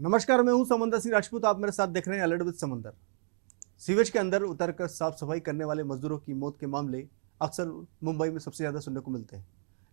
नमस्कार, मैं हूं समंदर सिंह राजपूत। आप मेरे साथ देख रहे हैं अलर्ट विद समंदर। सीवेज के अंदर उतरकर साफ सफाई करने वाले मजदूरों की मौत के मामले अक्सर मुंबई में सबसे ज्यादा सुनने को मिलते हैं,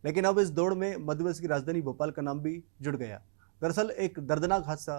लेकिन अब इस दौड़ में मध्य प्रदेश की राजधानी भोपाल का नाम भी जुड़ गया। दरअसल एक दर्दनाक हादसा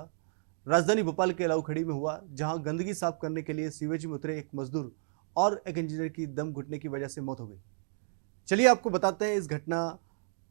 राजधानी भोपाल के लाउखेड़ी में हुआ, जहां गंदगी साफ करने के लिए सीवेज में उतरे एक मजदूर और एक इंजीनियर की दम घुटने की वजह से मौत हो गई। चलिए आपको बताते हैं इस घटना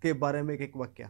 के बारे में एक वाक्य।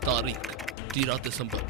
तारीख 13 दिसंबर,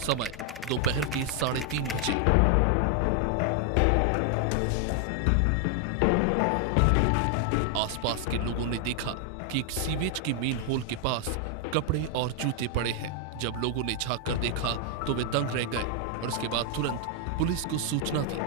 समय दोपहर के 3:30 बजे। आसपास के लोगों ने देखा कि एक सीवेज के मेन होल के पास कपड़े और जूते पड़े हैं। जब लोगों ने झांक कर देखा तो वे दंग रह गए और उसके बाद तुरंत पुलिस को सूचना दी।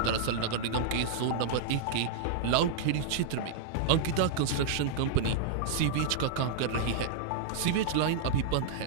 दरअसल नगर निगम के जोन नंबर 1 के लाउखेड़ी क्षेत्र में अंकिता कंस्ट्रक्शन कंपनी सीवेज का काम कर रही है। सीवेज लाइन अभी बंद है,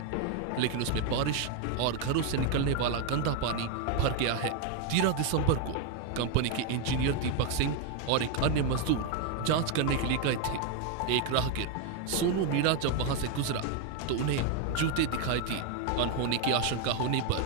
लेकिन उसमें बारिश और घरों से निकलने वाला गंदा पानी भर गया है। 13 दिसंबर को कंपनी के इंजीनियर दीपक सिंह और एक अन्य मजदूर जांच करने के लिए गए थे। एक राहगीर सोनू मीणा जब वहां से गुजरा तो उन्हें जूते दिखाई दिए। अनहोनी की आशंका होने पर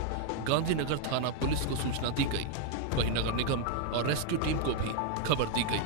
गांधीनगर थाना पुलिस को सूचना दी गई। वहीं नगर निगम और रेस्क्यू टीम को भी खबर दी गई।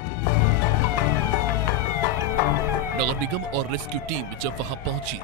नगर निगम और रेस्क्यू टीम जब वहां पहुंची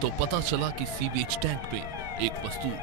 तो पता चला कि सीवेज टैंक में एक मजदूर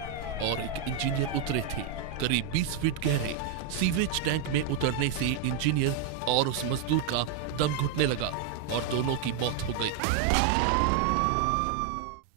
और एक इंजीनियर उतरे थे। करीब 20 फीट गहरे सीवेज टैंक में उतरने से इंजीनियर और उस मजदूर का दम घुटने लगा और दोनों की मौत हो गई।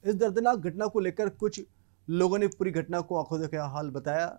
इस दर्दनाक घटना को लेकर कुछ लोगों ने पूरी घटना को आंखों देखा हाल बताया।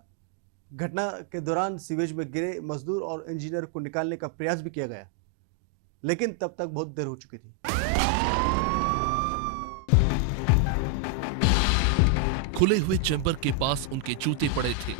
घटना के दौरान सीवेज में गिरे मजदूर और इंजीनियर को निकालने का प्रयास भी किया गया, लेकिन तब तक बहुत देर हो चुकी थी। खुले हुए चैम्बर के पास उनके जूते पड़े थे,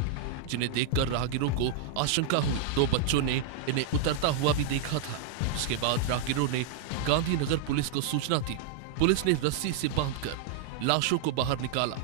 जिन्हें देखकर राहगीरों को आशंका हुई। 2 बच्चों ने इन्हें उतरता हुआ भी देखा था। उसके बाद राहगीरों ने गांधीनगर पुलिस को सूचना दी। पुलिस ने रस्सी से बांधकर लाशों को बाहर निकाला।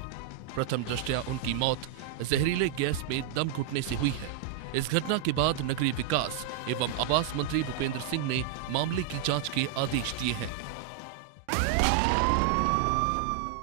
प्रथम दृष्टया उनकी मौत जहरीले गैस में दम घुटने से हुई है। इस घटना के बाद नगरीय विकास एवं आवास मंत्री भूपेंद्र सिंह ने मामले की जांच के आदेश दिए हैं।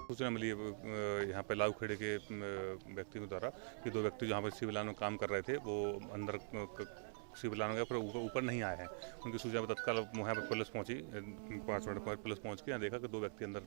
सूचना मिली यहाँ पे लाउखेड़ी के व्यक्तियों द्वारा कि 2 व्यक्ति जहाँ पर सिविल लाइन में काम कर रहे थे वो अंदर सिविल लाइन पर ऊपर नहीं आए हैं। उनकी सूचना पर तत्काल वहाँ पर पुलिस पहुँची। 5 मिनट बाद पुलिस पहुँच के यहाँ देखा कि 2 व्यक्ति अंदर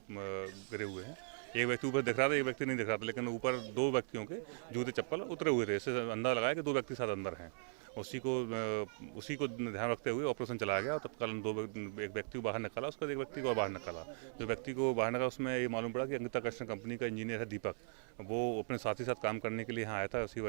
गिरे हुए हैं। एक व्यक्ति ऊपर दिख रहा था, एक व्यक्ति नहीं दिख रहा था, लेकिन ऊपर 2 व्यक्तियों के जूते चप्पल उतरे हुए थे। इससे अंदाजा लगाया कि 2 व्यक्ति साथ अंदर हैं। उसी को ध्यान रखते हुए ऑपरेशन चलाया गया और तत्काल एक व्यक्ति को बाहर निकाला, उसका एक व्यक्ति को बाहर निकाला। जो व्यक्ति को बाहर निकाला उसमें ये मालूम पड़ा कि अंकिता कंस्ट्रक्शन कंपनी का इंजीनियर है दीपक। वो अपने साथी साथ काम करने के लिए यहाँ आया था, उसी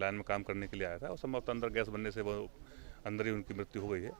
लाइन में काम करने के लिए आया था और संभवतः अंदर गैस बनने से वो अंदर ही उनकी मृत्यु हो गई है।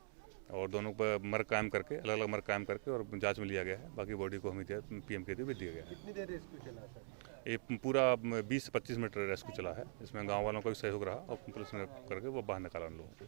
और दोनों पर मर्ग कायम करके अलग अलग मर्ग कायम करके और जांच में लिया गया है। बाकी बॉडी को हमें पीएमके भी दिया गया है। कितनी देर रेस्क्यू चला सर? ये पूरा 20 से 25 मिनट रेस्क्यू चला है। इसमें गांव वालों का भी सहयोग रहा और पुलिस ने करके वो बाहर निकाला उन लोगों को।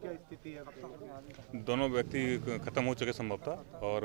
क्या स्थिति है? दोनों व्यक्ति खत्म हो चुके संभवतः और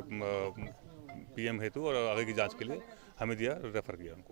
पीएम हेतु और आगे की जांच के लिए हमें रेफर किया उनको।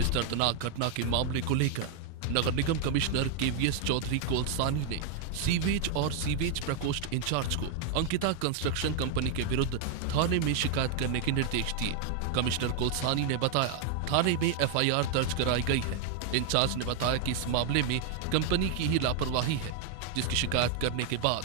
इस दर्दनाक घटना के मामले को लेकर नगर निगम कमिश्नर केवीएस चौधरी कोलसानी ने सीवेज और सीवेज प्रकोष्ठ इंचार्ज को अंकिता कंस्ट्रक्शन कंपनी के विरुद्ध थाने में शिकायत करने के निर्देश दिए। कमिश्नर कोलसानी ने बताया थाने में एफआईआर दर्ज कराई गई है। इंचार्ज ने बताया कि इस मामले में कंपनी की ही लापरवाही है, जिसकी शिकायत करने के बाद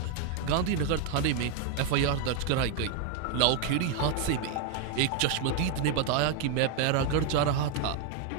गांधीनगर थाने में एफआईआर दर्ज कराई गई। लाउखेड़ी हादसे में एक चश्मदीद ने बताया कि मैं बैरागढ़ जा रहा था।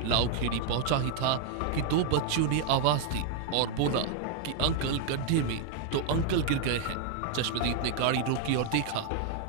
लाउखेड़ी पहुंचा ही था कि 2 बच्चियों ने आवाज दी और बोला कि अंकल गड्ढे में, तो अंकल गिर गए हैं। चश्मदीद ने गाड़ी रोकी और देखा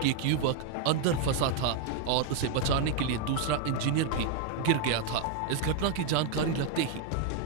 कि एक युवक अंदर फंसा था और उसे बचाने के लिए दूसरा इंजीनियर भी गिर गया था। इस घटना की जानकारी लगते ही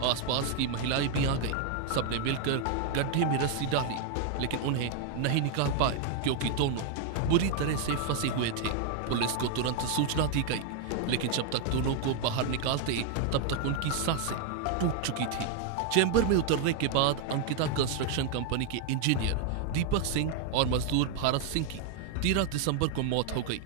आसपास की महिलाएं भी आ गईं। सबने मिलकर गड्ढे में रस्सी डाली, लेकिन उन्हें नहीं निकाल पाए क्योंकि दोनों बुरी तरह से फंसे हुए थे। पुलिस को तुरंत सूचना दी गई, लेकिन जब तक दोनों को बाहर निकालते तब तक उनकी सांसें टूट चुकी थी। चैम्बर में उतरने के बाद अंकिता कंस्ट्रक्शन कंपनी के इंजीनियर दीपक सिंह और मजदूर भारत सिंह की 13 दिसंबर को मौत हो गई।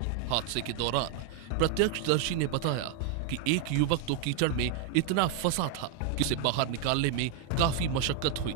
हादसे के दौरान प्रत्यक्षदर्शी ने बताया कि एक युवक तो कीचड़ में इतना फंसा था कि उसे बाहर निकालने में काफी मशक्कत हुई।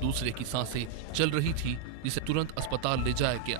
दूसरे की सांसें चल रही थी, जिसे तुरंत अस्पताल ले जाया गया।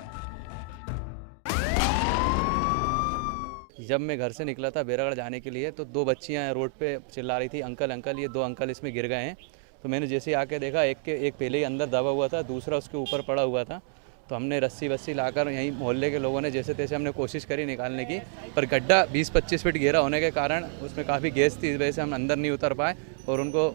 जब मैं घर से निकला था बैरागढ़ जाने के लिए तो दो बच्चियां रोड पे चिल्ला रही थी, अंकल अंकल, ये दो अंकल इसमें गिर गए हैं। तो मैंने जैसे ही आके देखा, एक पहले ही अंदर दबा हुआ था, दूसरा उसके ऊपर पड़ा हुआ था। तो हमने रस्सी वस्सी लाकर यहीं मोहल्ले के लोगों ने जैसे तैसे हमने कोशिश करी निकालने की, पर गड्ढा 20-25 फीट गहरा होने के कारण उसमें काफ़ी गैस थी, इस वजह से हम अंदर नहीं उतर पाए और उनको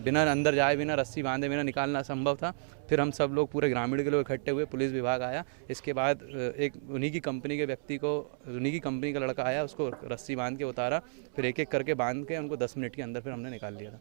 बिना अंदर जाए बिना रस्सी बांधे बिना निकालना असंभव था। फिर हम सब लोग पूरे ग्रामीण के लोग इकट्ठे हुए, पुलिस विभाग आया। इसके बाद एक उन्हीं की कंपनी के व्यक्ति को, उन्हीं की कंपनी का लड़का आया, उसको रस्सी बांध के उतारा, फिर एक एक करके बांध के उनको 10 मिनट के अंदर फिर हमने निकाल लिया था।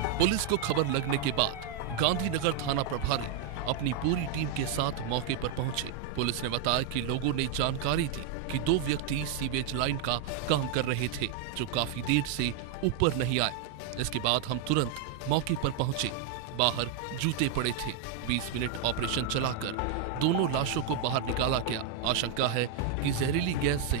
पुलिस को खबर लगने के बाद गांधीनगर थाना प्रभारी अपनी पूरी टीम के साथ मौके पर पहुंचे। पुलिस ने बताया कि लोगों ने जानकारी दी कि दो व्यक्ति सीवेज लाइन का काम कर रहे थे, जो काफी देर से ऊपर नहीं आए। इसके बाद हम तुरंत मौके पर पहुंचे। बाहर जूते पड़े थे। 20 मिनट ऑपरेशन चलाकर दोनों लाशों को बाहर निकाला गया। आशंका है कि जहरीली गैस से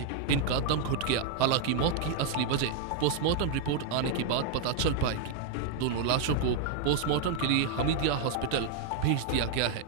इनका दम घुट गया। हालांकि मौत की असली वजह पोस्टमार्टम रिपोर्ट आने के बाद पता चल पाएगी। दोनों लाशों को पोस्टमार्टम के लिए हमीदिया हॉस्पिटल भेज दिया गया है।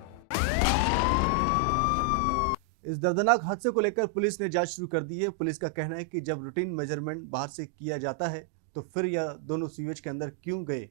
इस दर्दनाक हादसे को लेकर पुलिस ने जांच शुरू कर दी है। पुलिस का कहना है कि जब रूटीन मेजरमेंट बाहर से किया जाता है तो फिर यह दोनों सीवेज के अंदर क्यों गए।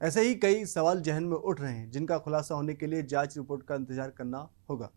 ऐसे ही कई सवाल जहन में उठ रहे हैं, जिनका खुलासा होने के लिए जांच रिपोर्ट का इंतजार करना होगा।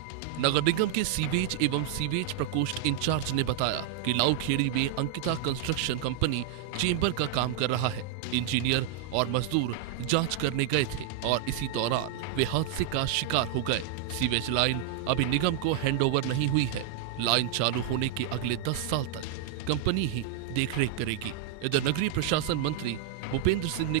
नगर निगम के सीवेज एवं सीवेज प्रकोष्ठ इंचार्ज ने बताया कि लाउखेड़ी में अंकिता कंस्ट्रक्शन कंपनी चेंबर का काम कर रहा है। इंजीनियर और मजदूर जांच करने गए थे और इसी दौरान वे हादसे का शिकार हो गए। सीवेज लाइन अभी निगम को हैंडओवर नहीं हुई है। लाइन चालू होने के अगले 10 साल तक कंपनी ही देखरेख करेगी। इधर नगरीय प्रशासन मंत्री भूपेंद्र सिंह ने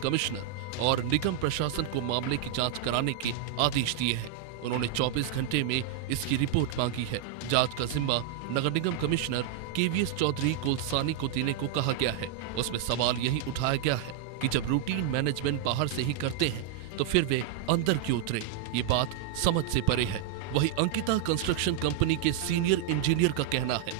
कमिश्नर और निगम प्रशासन को मामले की जांच कराने के आदेश दिए हैं। उन्होंने 24 घंटे में इसकी रिपोर्ट मांगी है। जांच का जिम्मा नगर निगम कमिश्नर केवीएस चौधरी कोलसानी को देने को कहा गया है। उसमें सवाल यही उठाया गया है कि जब रूटीन मैनेजमेंट बाहर से ही करते हैं तो फिर वे अंदर क्यों उतरे। ये बात समझ से परे है। वही अंकिता कंस्ट्रक्शन कंपनी के सीनियर इंजीनियर का कहना है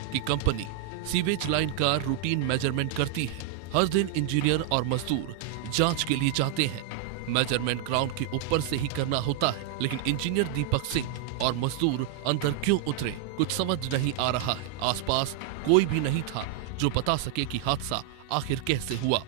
कि कंपनी सीवेज लाइन का रूटीन मेजरमेंट करती है। हर दिन इंजीनियर और मजदूर जांच के लिए जाते हैं। मेजरमेंट ग्राउंड के ऊपर से ही करना होता है, लेकिन इंजीनियर दीपक सिंह और मजदूर अंदर क्यों उतरे, कुछ समझ नहीं आ रहा है। आसपास कोई भी नहीं था जो बता सके कि हादसा आखिर कैसे हुआ।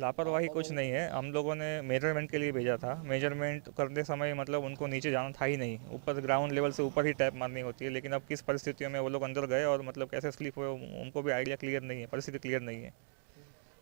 लापरवाही कुछ नहीं है। हम लोगों ने मेजरमेंट के लिए भेजा था। मेजरमेंट करते समय मतलब उनको नीचे जाना था ही नहीं, ऊपर ग्राउंड लेवल से ऊपर ही टैप मारनी होती है। लेकिन अब किस परिस्थितियों में वो लोग अंदर गए और मतलब कैसे स्लिप हुए, उनको भी आइडिया क्लियर नहीं है, परिस्थिति क्लियर नहीं है।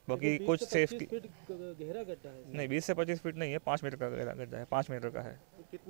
बाकी कुछ सेफ्टी गहरा गड्ढा है नहीं, 20 से 25 फीट नहीं है, 5 मीटर का गहरा गड्ढा है। 5 मीटर का है,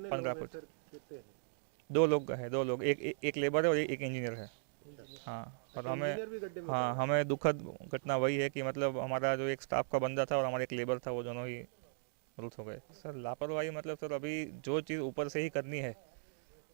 15 फुट। 2 लोग है, 2 लोग, एक लेबर है और एक इंजीनियर है। हाँ, और हमें दुखद घटना वही है कि मतलब हमारा जो एक स्टाफ का बंदा था और हमारा एक लेबर था, वो दोनों ही मृत हो गए। सर लापरवाही मतलब सर अभी जो चीज़ ऊपर से ही करनी है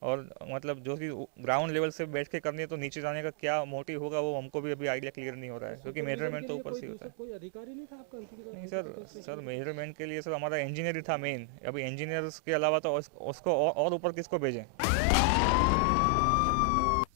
और मतलब जो चीज़ ग्राउंड लेवल से बैठ के करनी है तो नीचे जाने का क्या मोटिव होगा वो हमको भी अभी आइडिया क्लियर नहीं हो रहा है, क्योंकि मेजरमेंट तो ऊपर से होता है। कोई अधिकारी नहीं था आपका? नहीं सर मेजरमेंट के लिए सर हमारा इंजीनियर ही था मेन। अभी इंजीनियर्स के अलावा तो उसको और ऊपर किसको भेजें।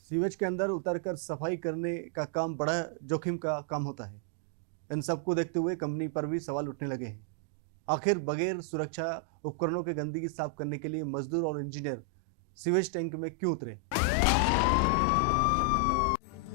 सीवेज के अंदर उतरकर सफाई करने का काम बड़ा जोखिम का काम होता है। इन सबको देखते हुए कंपनी पर भी सवाल उठने लगे हैं। आखिर बगैर सुरक्षा उपकरणों के गंदगी साफ करने के लिए मजदूर और इंजीनियर सीवेज टैंक में क्यों उतरे।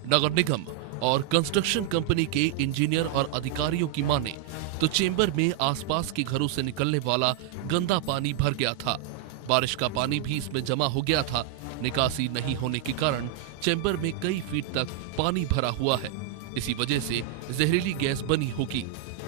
नगर निगम और कंस्ट्रक्शन कंपनी के इंजीनियर और अधिकारियों की माने तो चेंबर में आसपास के घरों से निकलने वाला गंदा पानी भर गया था। बारिश का पानी भी इसमें जमा हो गया था। निकासी नहीं होने के कारण चेंबर में कई फीट तक पानी भरा हुआ है। इसी वजह से जहरीली गैस बनी होगी।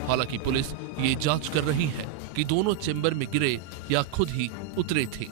हालांकि पुलिस ये जांच कर रही है कि दोनों चेंबर में गिरे या खुद ही उतरे थे।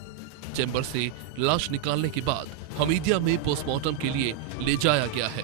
चेंबर से लाश निकालने के बाद हमीदिया में पोस्टमार्टम के लिए ले जाया गया है।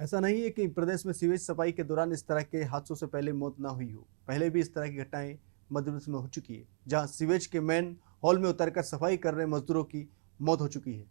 ऐसा नहीं है कि प्रदेश में सीवेज सफाई के दौरान इस तरह के हादसों से पहले मौत न हुई हो। पहले भी इस तरह की घटनाएं मध्य प्रदेश में हो चुकी है, जहां सीवेज के मेन हॉल में उतरकर सफाई कर रहे मजदूरों की मौत हो चुकी है।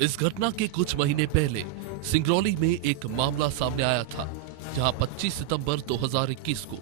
इस घटना के कुछ महीने पहले सिंगरौली में एक मामला सामने आया था, जहां 25 सितंबर 2021 को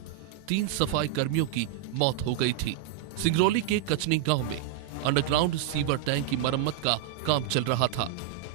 3 सफाई कर्मियों की मौत हो गई थी। सिंगरौली के कचनी गांव में अंडरग्राउंड सीवर टैंक की मरम्मत का काम चल रहा था।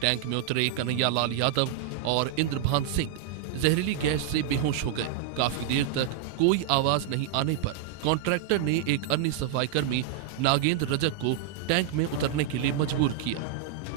टैंक में उतरे कन्हैया लाल यादव और इंद्रभान सिंह जहरीली गैस से बेहोश हो गए। काफी देर तक कोई आवाज नहीं आने पर कॉन्ट्रैक्टर ने एक अन्य सफाई कर्मी नागेंद्र रजक को टैंक में उतरने के लिए मजबूर किया,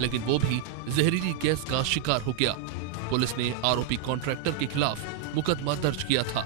लेकिन वो भी जहरीली गैस का शिकार हो गया। पुलिस ने आरोपी कॉन्ट्रैक्टर के खिलाफ मुकदमा दर्ज किया था।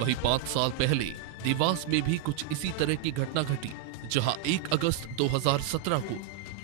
वहीं 5 साल पहले देवास में भी कुछ इसी तरह की घटना घटी, जहां 1 अगस्त 2017 को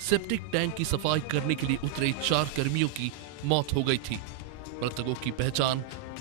सेप्टिक टैंक की सफाई करने के लिए उतरे 4 कर्मियों की मौत हो गई थी। मृतकों की पहचान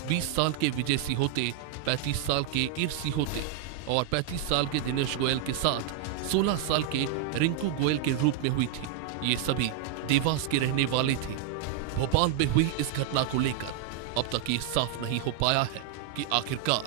20 साल के विजय सिहोते, 35 साल के ईर्सी होते और 35 साल के दिनेश गोयल के साथ 16 साल के रिंकू गोयल के रूप में हुई थी। ये सभी देवास के रहने वाले थे। भोपाल में हुई इस घटना को लेकर अब तक ये साफ नहीं हो पाया है कि आखिरकार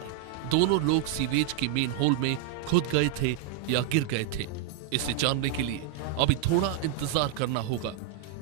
दोनों लोग सीवेज के मेन होल में खुद गए थे या गिर गए थे। इसे जानने के लिए अभी थोड़ा इंतजार करना होगा।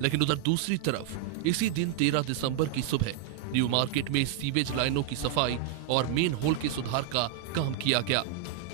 लेकिन उधर दूसरी तरफ इसी दिन 13 दिसंबर की सुबह न्यू मार्केट में सीवेज लाइनों की सफाई और मेन होल के सुधार का काम किया गया।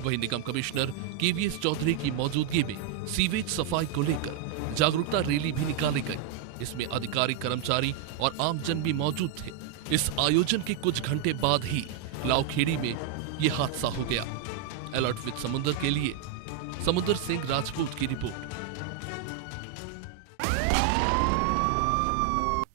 वहीं निगम कमिश्नर केवीएस चौधरी की मौजूदगी में सीवेज सफाई को लेकर जागरूकता रैली भी निकाली गई। इसमें अधिकारी, कर्मचारी और आमजन भी मौजूद थे। इस आयोजन के कुछ घंटे बाद ही लाउखेड़ी में ये हादसा हो गया। अलर्ट विद समुंदर के लिए समुंदर सिंह राजपूत की रिपोर्ट।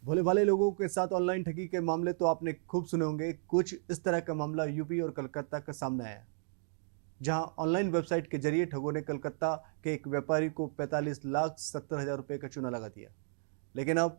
भोले भाले लोगों के साथ ऑनलाइन ठगी के मामले तो आपने खूब सुने होंगे। कुछ इस तरह का मामला यूपी और कलकत्ता का सामने आया, जहां ऑनलाइन वेबसाइट के जरिए ठगों ने कलकत्ता के एक व्यापारी को 45,70,000 रुपए का चूना लगा दिया। लेकिन अब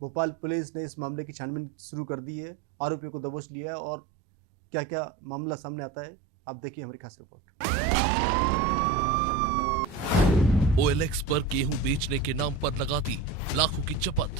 भोपाल पुलिस ने इस मामले की छानबीन शुरू कर दी है, आरोपियों को दबोच लिया है। और क्या क्या मामला सामने आता है, आप देखिए हमारी खास रिपोर्ट। OLX पर गेहूं बेचने के नाम पर लगा दी लाखों की चपत।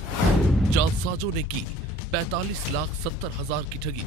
जालसाजों ने की 45,70,000 की ठगी।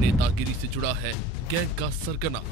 नेतागिरी से जुड़ा है गैंग का सरगना।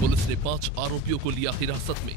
पुलिस ने 5 आरोपियों को लिया हिरासत में।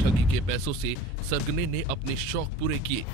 ठगी के पैसों से सरगने ने अपने शौक पूरे किए।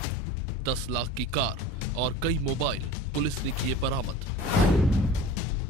10 लाख की कार और कई मोबाइल पुलिस ने किए बरामद।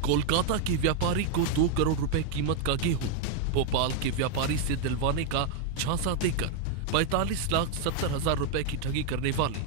कोलकाता के व्यापारी को 2 करोड़ रुपए कीमत का गेहूं भोपाल के व्यापारी से दिलवाने का झांसा देकर 45,70,000 रुपए की ठगी करने वाले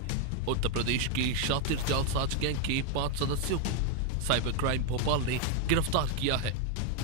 उत्तर प्रदेश के शातिर जालसाज गैंग के 5 सदस्यों को साइबर क्राइम भोपाल ने गिरफ्तार किया है।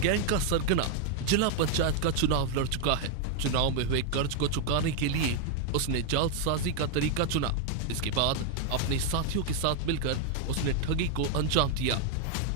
गैंग का सरगना जिला पंचायत का चुनाव लड़ चुका है। चुनाव में हुए कर्ज को चुकाने के लिए उसने जालसाजी का तरीका चुना। इसके बाद अपने साथियों के साथ मिलकर उसने ठगी को अंजाम दिया।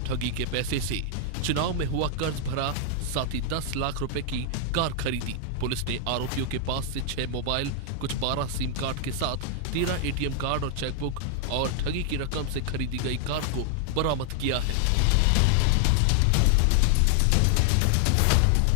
ठगी के पैसे से चुनाव में हुआ कर्ज भरा, साथ ही 10 लाख रुपए की कार खरीदी। पुलिस ने आरोपियों के पास से 6 मोबाइल, कुछ 12 सिम कार्ड के साथ 13 एटीएम कार्ड और चेकबुक और ठगी की रकम से खरीदी गई कार को बरामद किया है।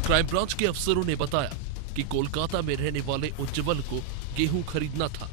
क्राइम ब्रांच के अफसरों ने बताया कि कोलकाता में रहने वाले उज्जवल को गेहूं खरीदना था।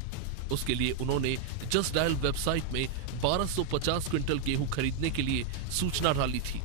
उसके लिए उन्होंने जस्ट डायल वेबसाइट में 1250 क्विंटल गेहूं खरीदने के लिए सूचना डाली थी।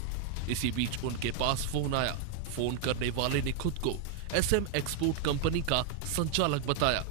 इसी बीच उनके पास फोन आया। फोन करने वाले ने खुद को SM एक्सपोर्ट कंपनी का संचालक बताया।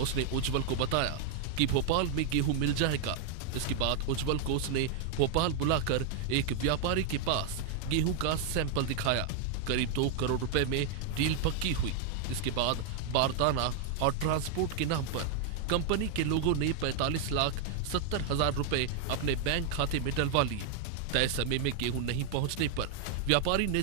उसने उज्जवल को बताया कि भोपाल में गेहूं मिल जाएगा। इसके बाद उज्जवल को उसने भोपाल बुलाकर एक व्यापारी के पास गेहूं का सैंपल दिखाया। करीब 2 करोड़ रुपए में डील पक्की हुई। इसके बाद बारदाना और ट्रांसपोर्ट के नाम पर कंपनी के लोगों ने 45,70,000 रुपए अपने बैंक खाते में डलवा लिए। तय समय में गेहूं नहीं पहुंचने पर व्यापारी ने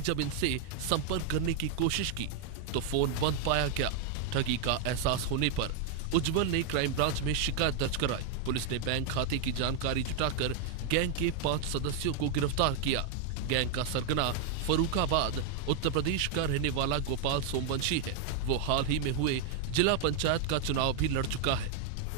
जब इनसे संपर्क करने की कोशिश की तो फोन बंद पाया गया। ठगी का एहसास होने पर उज्जवल ने क्राइम ब्रांच में शिकायत दर्ज कराई। पुलिस ने बैंक खाते की जानकारी जुटाकर गैंग के 5 सदस्यों को गिरफ्तार किया। गैंग का सरगना फर्रुखाबाद उत्तर प्रदेश का रहने वाला गोपाल सोमवंशी है। वो हाल ही में हुए जिला पंचायत का चुनाव भी लड़ चुका है।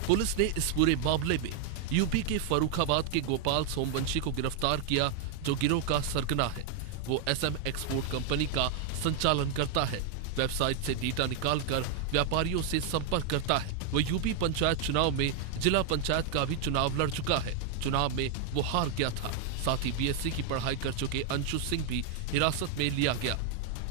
पुलिस ने इस पूरे मामले में यूपी के फर्रुखाबाद के गोपाल सोमवंशी को गिरफ्तार किया, जो गिरोह का सरगना है। वो SM एक्सपोर्ट कंपनी का संचालन करता है। वेबसाइट से डेटा निकालकर व्यापारियों से संपर्क करता है। वो यूपी पंचायत चुनाव में जिला पंचायत का भी चुनाव लड़ चुका है। चुनाव में वो हार गया था। साथ ही BSc की पढ़ाई कर चुके अंशु सिंह भी हिरासत में लिया गया।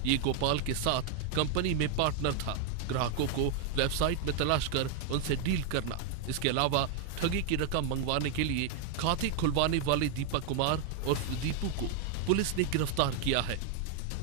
ये गोपाल के साथ कंपनी में पार्टनर था। ग्राहकों को वेबसाइट में तलाश कर उनसे डील करना। इसके अलावा ठगी की रकम मंगवाने के लिए खाते खुलवाने वाले दीपक कुमार और दीपू को पुलिस ने गिरफ्तार किया है।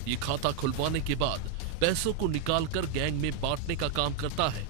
ये खाता खुलवाने के बाद पैसों को निकालकर गैंग में बांटने का काम करता है।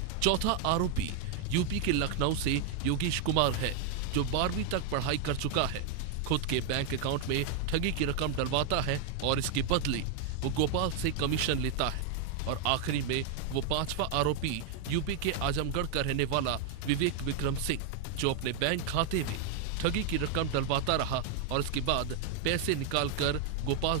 चौथा आरोपी यूपी के लखनऊ से योगेश कुमार है, जो 12वीं तक पढ़ाई कर चुका है। खुद के बैंक अकाउंट में ठगी की रकम डलवाता है और इसके बदले वो गोपाल से कमीशन लेता है। और आखिरी में वो 5वां आरोपी यूपी के आजमगढ़ का रहने वाला विवेक विक्रम सिंह, जो अपने बैंक खाते में ठगी की रकम डलवाता रहा और इसके बाद पैसे निकालकर गोपाल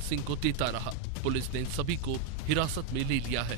सिंह को देता रहा। पुलिस ने इन सभी को हिरासत में ले लिया है।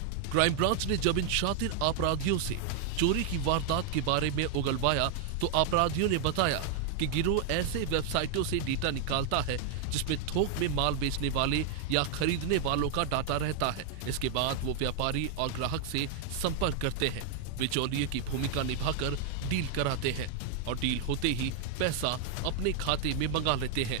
क्राइम ब्रांच ने जब इन शातिर अपराधियों से चोरी की वारदात के बारे में उगलवाया तो अपराधियों ने बताया कि गिरोह ऐसे वेबसाइटों से डेटा निकालता है जिसमें थोक में माल बेचने वाले या खरीदने वालों का डाटा रहता है। इसके बाद वो व्यापारी और ग्राहक से संपर्क करते हैं, बिचौलिए की भूमिका निभाकर डील कराते हैं और डील होते ही पैसा अपने खाते में मंगा लेते हैं।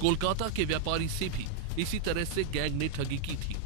कोलकाता के व्यापारी से भी इसी तरह से गैंग ने ठगी की थी।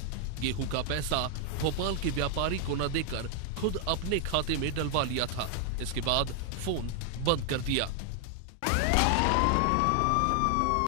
गेहूं का पैसा भोपाल के व्यापारी को न देकर खुद अपने खाते में डलवा लिया था। इसके बाद फोन बंद कर दिया।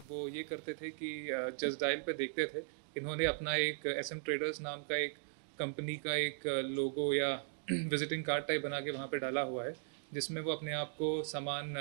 वो ये करते थे कि जस्ट डायल पे देखते थे, इन्होंने अपना एक SM ट्रेडर्स नाम का एक कंपनी का एक लोगो या विजिटिंग कार्ड टाइप बना के वहाँ पे डाला हुआ है, जिसमें वो अपने आप को सामान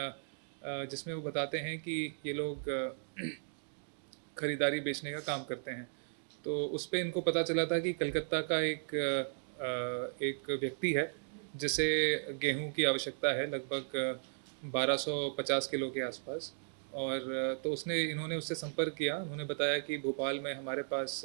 जिसमें वो बताते हैं कि ये लोग ख़रीदारी बेचने का काम करते हैं। तो उस पर इनको पता चला था कि कलकत्ता का एक व्यक्ति है जिसे गेहूं की आवश्यकता है, लगभग 1250 किलो के आसपास। और तो इन्होंने उससे संपर्क किया। उन्होंने बताया कि भोपाल में हमारे पास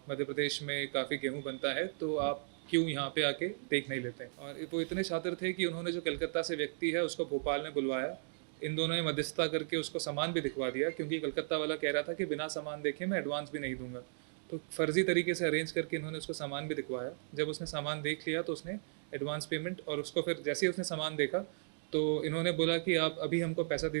मध्य प्रदेश में काफ़ी गेहूं बनता है, तो आप क्यों यहाँ पे आके देख नहीं लेते। और वो इतने शातिर थे कि उन्होंने जो कलकत्ता से व्यक्ति है उसको भोपाल में बुलवाया। इन दोनों ने मध्यस्थता करके उसको सामान भी दिखवा दिया, क्योंकि कलकत्ता वाला कह रहा था कि बिना सामान देखे मैं एडवांस भी नहीं दूंगा। तो फर्जी तरीके से अरेंज करके इन्होंने उसको सामान भी दिखवाया। जब उसने सामान देख लिया तो उसने एडवांस पेमेंट, और उसको फिर जैसे ही उसने सामान देखा तो इन्होंने बोला कि आप अभी हमको पैसा दे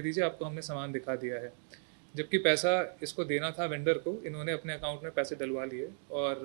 दीजिए, आपको हमने सामान दिखा दिया है। जबकि पैसा इसको देना था वेंडर को, इन्होंने अपने अकाउंट में पैसे डलवा लिए और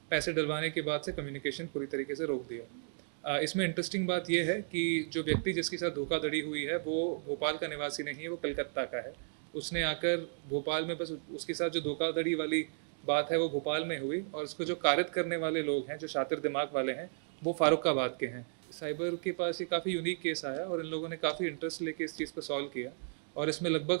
पैसे डलवाने के बाद से कम्युनिकेशन पूरी तरीके से रोक दिया। इसमें इंटरेस्टिंग बात यह है कि जो व्यक्ति जिसके साथ धोखाधड़ी हुई है वो भोपाल का निवासी नहीं है, वो कलकत्ता का है। उसने आकर भोपाल में, बस उसके साथ जो धोखाधड़ी वाली बात है वो भोपाल में हुई, और उसको जो कारित करने वाले लोग हैं, जो शातिर दिमाग वाले हैं, वो फारुखाबाद के हैं। साइबर के पास ये काफ़ी यूनिक केस आया और इन लोगों ने काफ़ी इंटरेस्ट लेके इस चीज़ को सॉल्व किया, और इसमें लगभग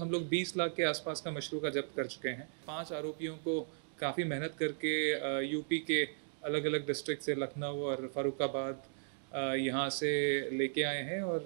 हम लोग 20 लाख के आसपास का मशरूका जब्त कर चुके हैं। 5 आरोपियों को काफ़ी मेहनत करके यूपी के अलग अलग डिस्ट्रिक्ट से, लखनऊ और फारुखाबाद, यहाँ से लेके आए हैं और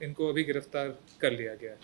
इनको अभी गिरफ्तार कर लिया गया है।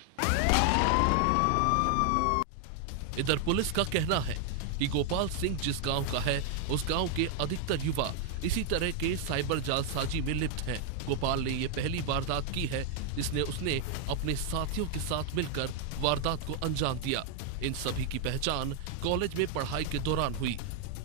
इधर पुलिस का कहना है कि गोपाल सिंह जिस गांव का है, उस गांव के अधिकतर युवा इसी तरह के साइबर जालसाजी में लिप्त हैं। गोपाल ने ये पहली वारदात की है जिसने उसने अपने साथियों के साथ मिलकर वारदात को अंजाम दिया। इन सभी की पहचान कॉलेज में पढ़ाई के दौरान हुई।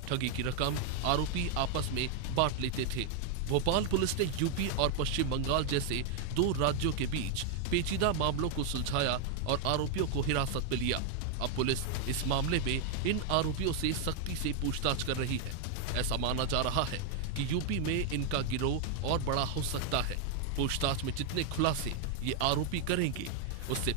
ठगी की रकम आरोपी आपस में बांट लेते थे। भोपाल पुलिस ने यूपी और पश्चिम बंगाल जैसे 2 राज्यों के बीच पेचीदा मामलों को सुलझाया और आरोपियों को हिरासत में लिया। अब पुलिस इस मामले में इन आरोपियों से सख्ती से पूछताछ कर रही है। ऐसा माना जा रहा है कि यूपी में इनका गिरोह और बड़ा हो सकता है। पूछताछ में जितने खुलासे ये आरोपी करेंगे, उससे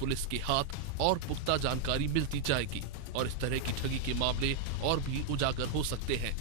पुलिस के हाथ और पुख्ता जानकारी मिलती जाएगी और इस तरह की ठगी के मामले और भी उजागर हो सकते हैं।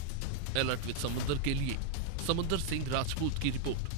अलर्ट विद समुंदर के लिए समुंदर सिंह राजपूत की रिपोर्ट।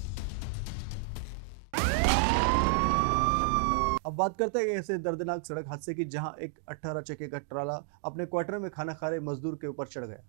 अब बात करते हैं ऐसे दर्दनाक सड़क हादसे की, जहां एक 18 चक्के का ट्राला अपने क्वार्टर में खाना खा रहे मजदूर के ऊपर चढ़ गया।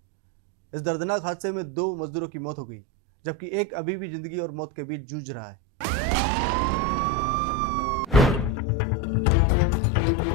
इस दर्दनाक हादसे में 2 मजदूरों की मौत हो गई, जबकि एक अभी भी जिंदगी और मौत के बीच जूझ रहा है।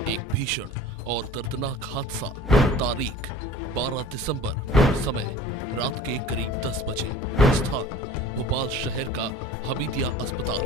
एक भीषण और दर्दनाक हादसा। तारीख 12 दिसंबर, समय रात के करीब 10 बजे। स्थान भोपाल शहर का हमीदिया अस्पताल।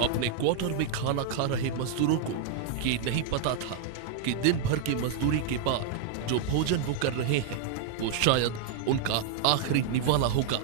अपने क्वार्टर में खाना खा रहे मजदूरों को ये नहीं पता था कि दिन भर की मजदूरी के बाद जो भोजन वो कर रहे हैं वो शायद उनका आखिरी निवाला होगा।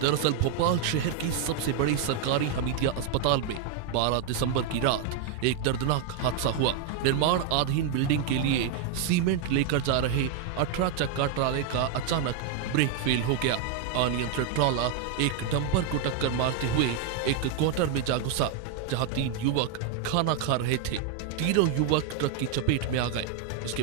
दरअसल भोपाल शहर की सबसे बड़ी सरकारी हमीदिया अस्पताल में 12 दिसंबर की रात एक दर्दनाक हादसा हुआ। निर्माण अधीन बिल्डिंग के लिए सीमेंट लेकर जा रहे 18 चक्का ट्राले का अचानक ब्रेक फेल हो गया। अनियंत्रित ट्राला एक डंपर को टक्कर मारते हुए एक क्वार्टर में जा घुसा, जहां 3 युवक खाना खा रहे थे। तीनों युवक ट्रक की चपेट में आ गए। इसके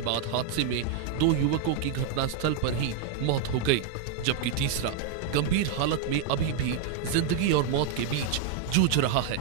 बाद हादसे में 2 युवकों की घटनास्थल पर ही मौत हो गई, जबकि तीसरा गंभीर हालत में अभी भी जिंदगी और मौत के बीच जूझ रहा है।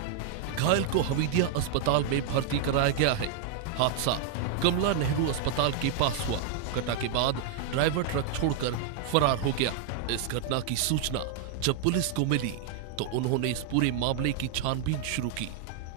घायल को हमीदिया अस्पताल में भर्ती कराया गया है। हादसा कमला नेहरू अस्पताल के पास हुआ। घटना के बाद ड्राइवर ट्रक छोड़कर फरार हो गया। इस घटना की सूचना जब पुलिस को मिली तो उन्होंने इस पूरे मामले की छानबीन शुरू की।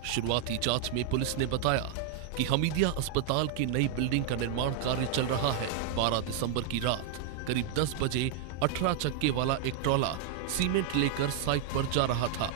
शुरुआती जांच में पुलिस ने बताया कि हमीदिया अस्पताल की नई बिल्डिंग का निर्माण कार्य चल रहा है। 12 दिसंबर की रात करीब 10 बजे 18 चक्के वाला एक ट्रॉला सीमेंट लेकर साइट पर जा रहा था।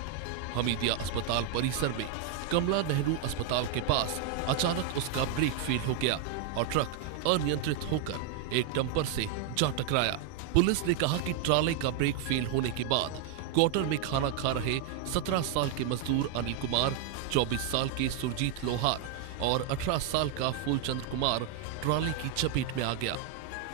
हमीदिया अस्पताल परिसर में कमला नेहरू अस्पताल के पास अचानक उसका ब्रेक फेल हो गया और ट्रक अनियंत्रित होकर एक डंपर से जा टकराया। पुलिस ने कहा कि ट्राले का ब्रेक फेल होने के बाद क्वार्टर में खाना खा रहे 17 साल के मजदूर अनिल कुमार, 24 साल के सुरजीत लोहार और 18 साल का फूलचंद्र कुमार ट्राले की चपेट में आ गया।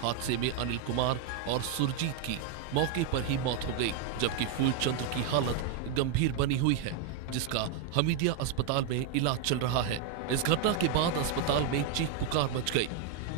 हादसे में अनिल कुमार और सुरजीत की मौके पर ही मौत हो गई, जबकि फूलचंद्र की हालत गंभीर बनी हुई है, जिसका हमीदिया अस्पताल में इलाज चल रहा है। इस घटना के बाद अस्पताल में चीख पुकार मच गई।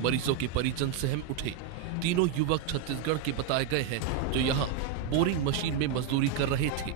मरीजों के परिजन सहम उठे। तीनों युवक छत्तीसगढ़ के बताए गए हैं जो यहाँ बोरिंग मशीन में मजदूरी कर रहे थे।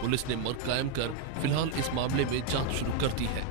पुलिस ने मर्ग कायम कर फिलहाल इस मामले में जांच शुरू कर दी है।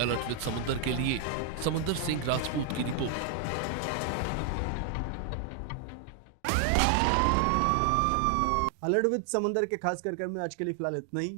अलर्ट विद समुंदर के लिए समुंदर सिंह राजपूत की रिपोर्ट। अलर्ट विद समुंदर के खास कार्यक्रम में आज के लिए फिलहाल इतना ही।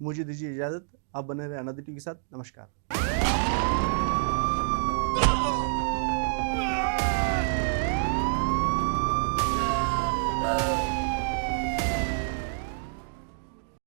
मुझे दीजिए इजाजत। आप बने रहे अनादिटी के साथ। नमस्कार।